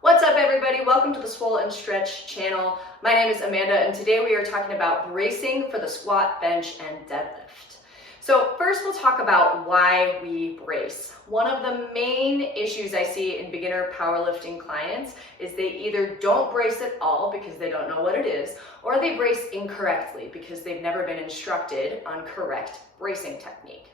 What's up, everybody? Welcome to the Swole and Stretch channel. My name is Amanda, and today we are talking about bracing for the squat, bench, and deadlift. So first we'll talk about why we brace. One of the main issues I see in beginner powerlifting clients is they either don't brace at all because they don't know what it is, or they brace incorrectly because they've never been instructed on correct bracing technique.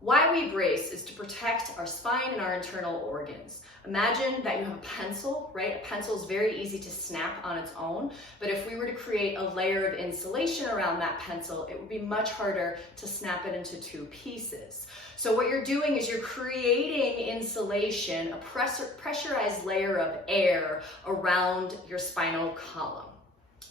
Why we brace is to protect our spine and our internal organs. Imagine that you have a pencil, right? A pencil is very easy to snap on its own, but if we were to create a layer of insulation around that pencil, it would be much harder to snap it into two pieces. So what you're doing is you're creating insulation, a pressurized layer of air around your spinal column.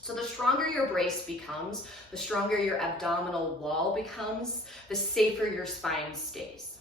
So the stronger your brace becomes, the stronger your abdominal wall becomes, the safer your spine stays.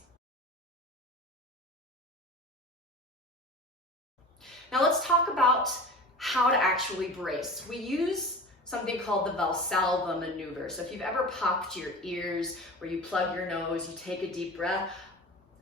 Now let's talk about how to actually brace. We use something called the Valsalva maneuver. So if you've ever popped your ears, where you plug your nose, you take a deep breath,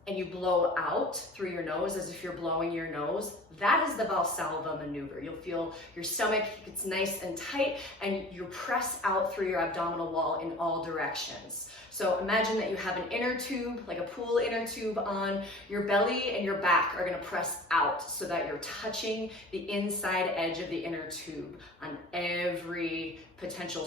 and you blow out through your nose as if you're blowing your nose, that is the Valsalva maneuver. You'll feel your stomach gets nice and tight and you press out through your abdominal wall in all directions. So imagine that you have an inner tube, like a pool inner tube on. Your belly and your back are gonna press out so that you're touching the inside edge of the inner tube on every potential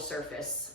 surface.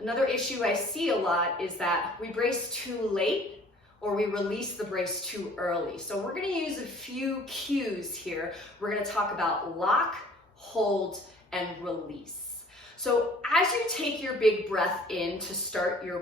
Another issue I see a lot is that we brace too late or we release the brace too early. So we're gonna use a few cues here. We're gonna talk about lock, hold, and release. So as you take your big breath in to start your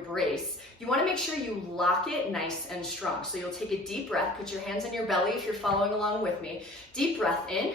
brace, you wanna make sure you lock it nice and strong. So you'll take a deep breath, put your hands on your belly if you're following along with me. Deep breath in,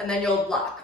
and then you'll lock,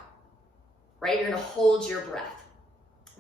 right? You're gonna hold your breath.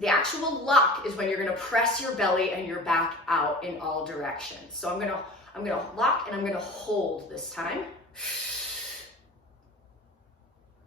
The actual lock is when you're gonna press your belly and your back out in all directions. So I'm gonna lock and I'm gonna hold this time.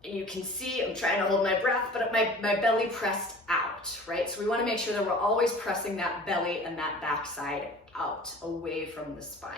And you can see I'm trying to hold my breath, but my belly pressed out, right? So we wanna make sure that we're always pressing that belly and that backside out, away from the spine.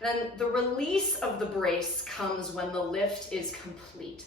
And then the release of the brace comes when the lift is complete.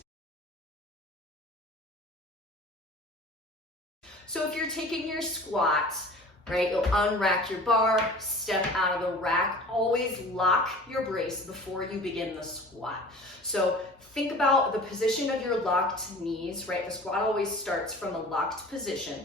So if you're taking your squats, right, you'll unrack your bar, step out of the rack, always lock your brace before you begin the squat. So think about the position of your locked knees, right? The squat always starts from a locked position.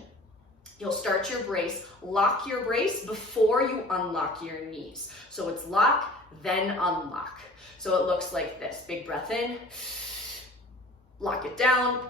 You'll start your brace, lock your brace before you unlock your knees. So it's lock, then unlock. So it looks like this. Big breath in, lock it down,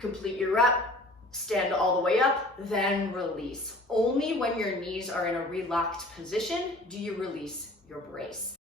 complete your rep, stand all the way up, then release. Only when your knees are in a relocked position do you release your brace.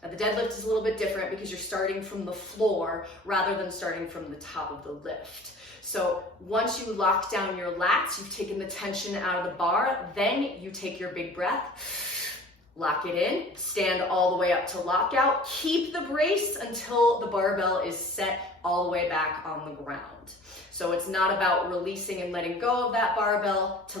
Now the deadlift is a little bit different because you're starting from the floor rather than starting from the top of the lift. So once you lock down your lats, you've taken the tension out of the bar, then you take your big breath, lock it in, stand all the way up to lockout, keep the brace until the barbell is set all the way back on the ground. So it's not about releasing and letting go of that barbell to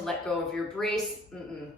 let go of your brace.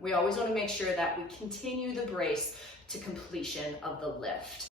We always want to make sure that we continue the brace to completion of the lift.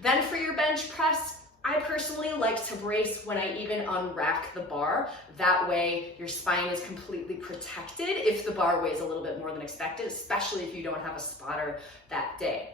Then for your bench press, I personally like to brace when I even unrack the bar. That way your spine is completely protected if the bar weighs a little bit more than expected, especially if you don't have a spotter that day.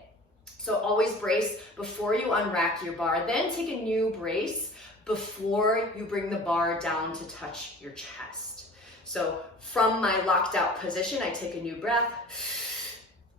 So always brace before you unrack your bar, then take a new brace before you bring the bar down to touch your chest. So from my locked out position, I take a new breath,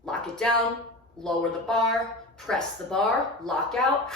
lock it down, lower the bar, press the bar, lock out,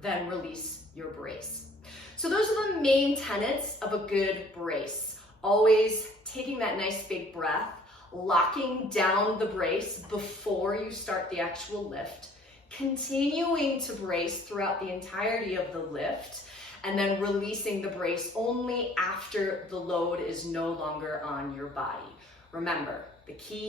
then release your brace. So those are the main tenets of a good brace. Always taking that nice big breath, locking down the brace before you start the actual lift, continuing to brace throughout the entirety of the lift, and then releasing the brace only after the load is no longer on your body. Remember, the key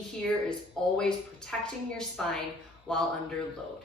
here is always protecting your spine while under load.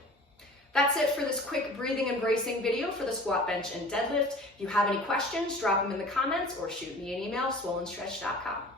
That's it for this quick breathing and bracing video for the squat, bench, and deadlift. If you have any questions, drop them in the comments or shoot me an email, swollenstretch.com.